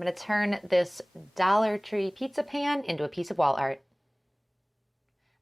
I'm going to turn this Dollar Tree pizza pan into a piece of wall art.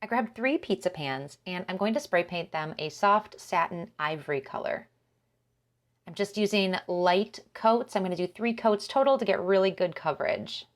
I grabbed 3 pizza pans and I'm going to spray paint them a soft satin ivory color. I'm just using light coats. I'm going to do 3 coats total to get really good coverage.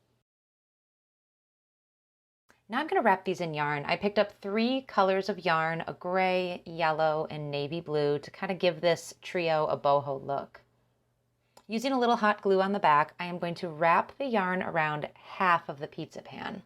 Now I'm going to wrap these in yarn. I picked up 3 colors of yarn, a gray, yellow, and navy blue, to kind of give this trio a boho look. Using a little hot glue on the back, I am going to wrap the yarn around half of the pizza pan.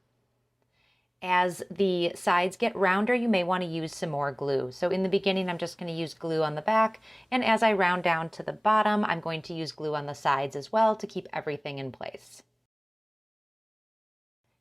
As the sides get rounder, you may want to use some more glue. So in the beginning, I'm just going to use glue on the back, and as I round down to the bottom, I'm going to use glue on the sides as well to keep everything in place.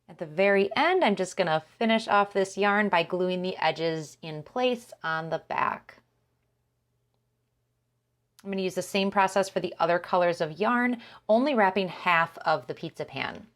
At the very end, I'm just going to finish off this yarn by gluing the edges in place on the back. I'm going to use the same process for the other colors of yarn, only wrapping half of the pizza pan.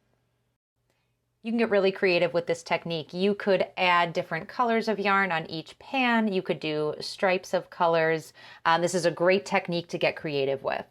You can get really creative with this technique. You could add different colors of yarn on each pan. You could do stripes of colors. This is a great technique to get creative with.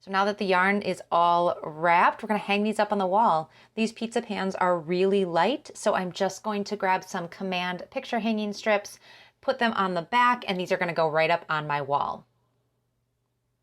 So now that the yarn is all wrapped, we're going to hang these up on the wall. These pizza pans are really light, so I'm just going to grab some command picture hanging strips, put them on the back, and these are going to go right up on my wall.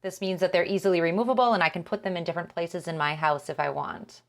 This means that they're easily removable and I can put them in different places in my house if I want.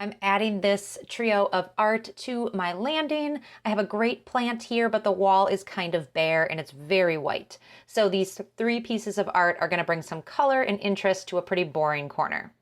I'm adding this trio of art to my landing. I have a great plant here, but the wall is kind of bare and it's very white. So these 3 pieces of art are going to bring some color and interest to a pretty boring corner.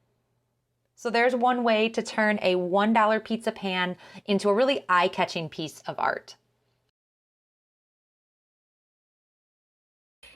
So there's one way to turn a $1 pizza pan into a really eye-catching piece of art.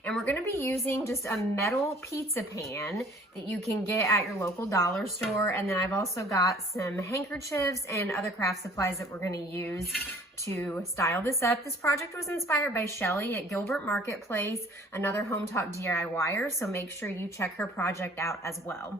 And we're going to be using just a metal pizza pan that you can get at your local dollar store. And then I've also got some handkerchiefs and other craft supplies that we're going to use to style this up. This project was inspired by Shelly at Gilbert Marketplace, another Hometalk DIYer, so make sure you check her project out as well.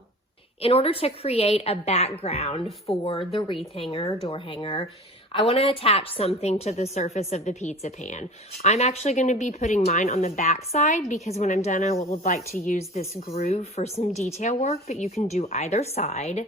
In order to create a background for the wreath hanger, door hanger, I want to attach something to the surface of the pizza pan. I'm actually going to be putting mine on the back side because when I'm done, I would like to use this groove for some detail work, but you can do either side.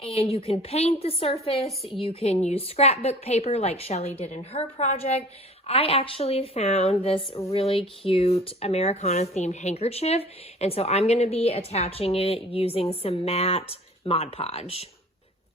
And you can paint the surface. You can use scrapbook paper like Shelly did in her project. I actually found this really cute Americana themed handkerchief. And so I'm going to be attaching it using some matte Mod Podge.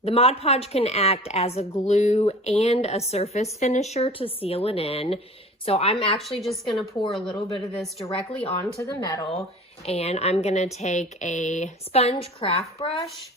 The Mod Podge can act as a glue and a surface finisher to seal it in. So I'm actually just going to pour a little bit of this directly onto the metal, and I'm going to take a sponge craft brush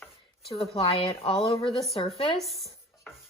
to apply it all over the surface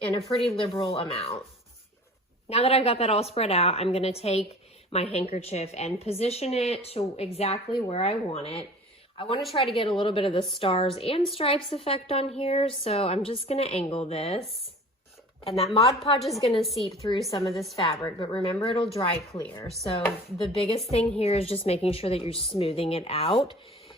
in a pretty liberal amount. Now that I've got that all spread out, I'm going to take my handkerchief and position it to exactly where I want it. I want to try to get a little bit of the stars and stripes effect on here, so I'm just going to angle this. And that Mod Podge is going to seep through some of this fabric, but remember it'll dry clear. So the biggest thing here is just making sure that you're smoothing it out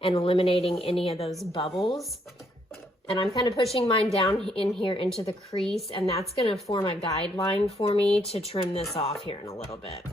and eliminating any of those bubbles. And I'm kind of pushing mine down in here into the crease, and that's going to form a guideline for me to trim this off here in a little bit.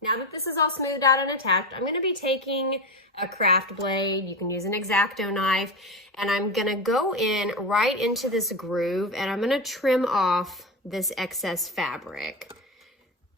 Now that this is all smoothed out and attached, I'm going to be taking a craft blade. You can use an X-Acto knife, and I'm going to go in right into this groove, and I'm going to trim off this excess fabric.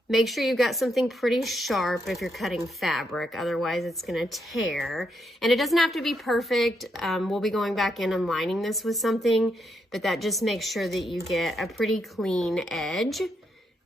Make sure you've got something pretty sharp if you're cutting fabric, otherwise it's going to tear. And it doesn't have to be perfect. We'll be going back in and lining this with something, but that just makes sure that you get a pretty clean edge.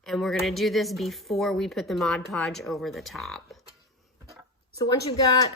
And we're going to do this before we put the Mod Podge over the top. So once you've got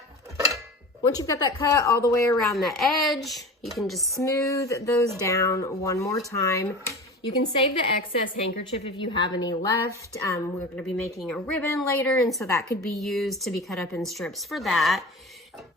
that cut all the way around the edge, you can just smooth those down one more time. You can save the excess handkerchief if you have any left. We're going to be making a ribbon later, and so that could be used to be cut up in strips for that.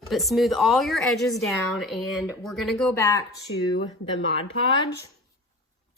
But smooth all your edges down, and we're going to go back to the Mod Podge,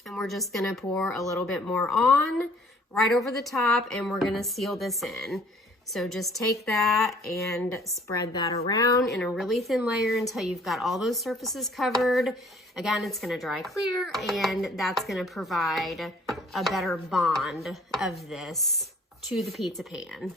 and we're just going to pour a little bit more on right over the top, and we're going to seal this in. So just take that and spread that around in a really thin layer until you've got all those surfaces covered. Again, it's going to dry clear, and that's going to provide a better bond of this to the pizza pan.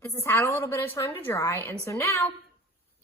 This has had a little bit of time to dry, and so now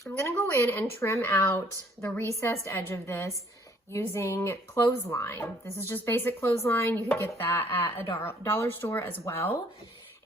I'm gonna go in and trim out the recessed edge of this using clothesline. This is just basic clothesline. You could get that at a dollar store as well.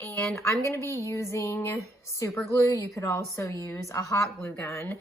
And I'm gonna be using super glue. You could also use a hot glue gun,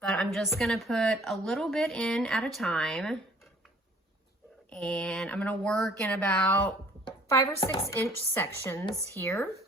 but I'm just gonna put a little bit in at a time. And I'm gonna work in about 5 or 6 inch sections here.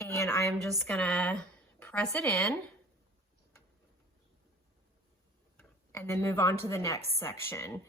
And I am just gonna press it in and then move on to the next section.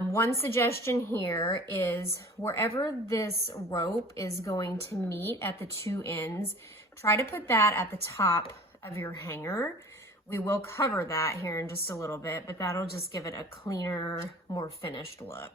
One suggestion here is wherever this rope is going to meet at the 2 ends, try to put that at the top of your hanger. We will cover that here in just a little bit, but that'll just give it a cleaner, more finished look.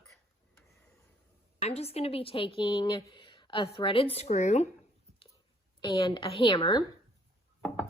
I'm just gonna be taking a threaded screw and a hammer,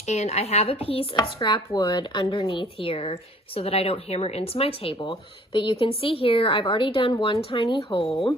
and I have a piece of scrap wood underneath here so that I don't hammer into my table. But you can see here, I've already done one tiny hole.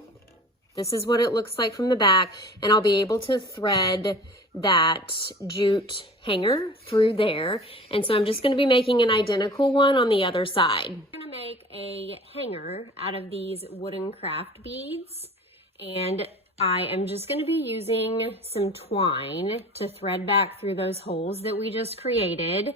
This is what it looks like from the back, and I'll be able to thread that jute hanger through there. And so I'm just gonna be making an identical one on the other side. I'm gonna make a hanger out of these wooden craft beads, and I am just going to be using some twine to thread back through those holes that we just created.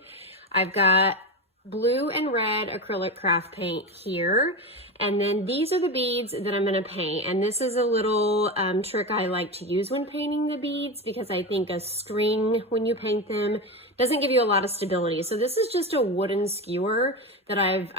I've got blue and red acrylic craft paint here, and then these are the beads that I'm going to paint. And this is a little trick I like to use when painting the beads, because I think a string, when you paint them, doesn't give you a lot of stability. So this is just a wooden skewer that I've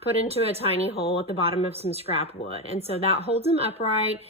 put into a tiny hole at the bottom of some scrap wood, and so that holds them upright.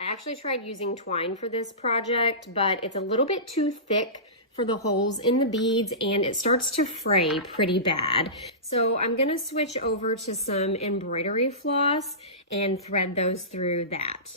I actually tried using twine for this project, but it's a little bit too thick for the holes in the beads, and it starts to fray pretty bad. So I'm gonna switch over to some embroidery floss and thread those through that.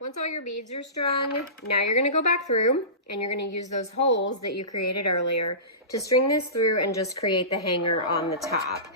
Once all your beads are strung, now you're gonna go back through and you're gonna use those holes that you created earlier to string this through and just create the hanger on the top.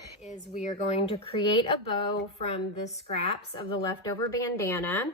We are going to create a bow from the scraps of the leftover bandana.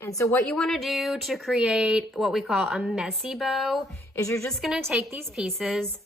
And so what you want to do to create what we call a messy bow is you're just going to take these pieces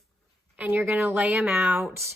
and you're going to lay them out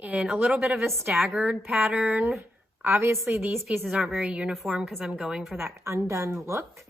in a little bit of a staggered pattern. Obviously, these pieces aren't very uniform because I'm going for that undone look.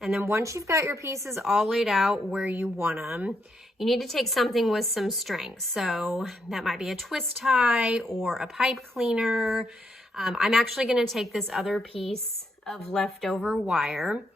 And then once you've got your pieces all laid out where you want them, you need to take something with some strength. So that might be a twist tie or a pipe cleaner. I'm actually going to take this other piece of leftover wire,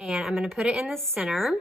and I'm going to put it in the center,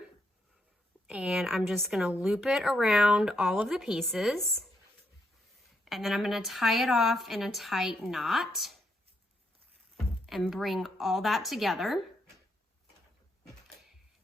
and I'm just going to loop it around all of the pieces, and then I'm going to tie it off in a tight knot and bring all that together.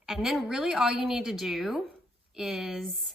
And then really all you need to do is,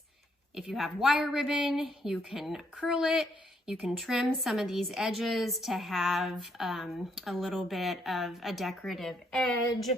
if you have wire ribbon, you can curl it. You can trim some of these edges to have a little bit of a decorative edge.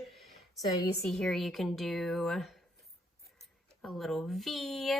So you see here, you can do a little V.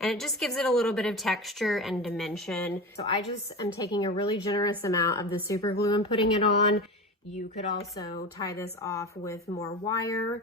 And it just gives it a little bit of texture and dimension. So I just am taking a really generous amount of the super glue and putting it on. You could also tie this off with more wire,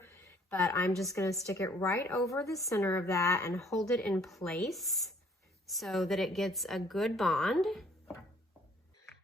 but I'm just gonna stick it right over the center of that and hold it in place so that it gets a good bond.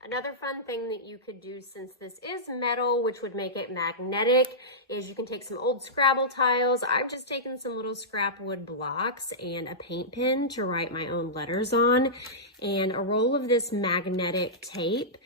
Another fun thing that you could do, since this is metal, which would make it magnetic, is you can take some old Scrabble tiles. I've just taken some little scrap wood blocks and a paint pen to write my own letters on, and a roll of this magnetic tape.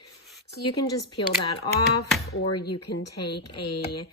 So you can just peel that off, or you can take a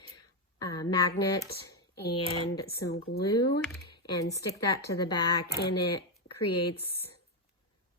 magnet and some glue and stick that to the back, and it creates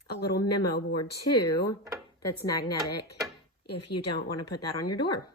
a little memo board too that's magnetic if you don't want to put that on your door.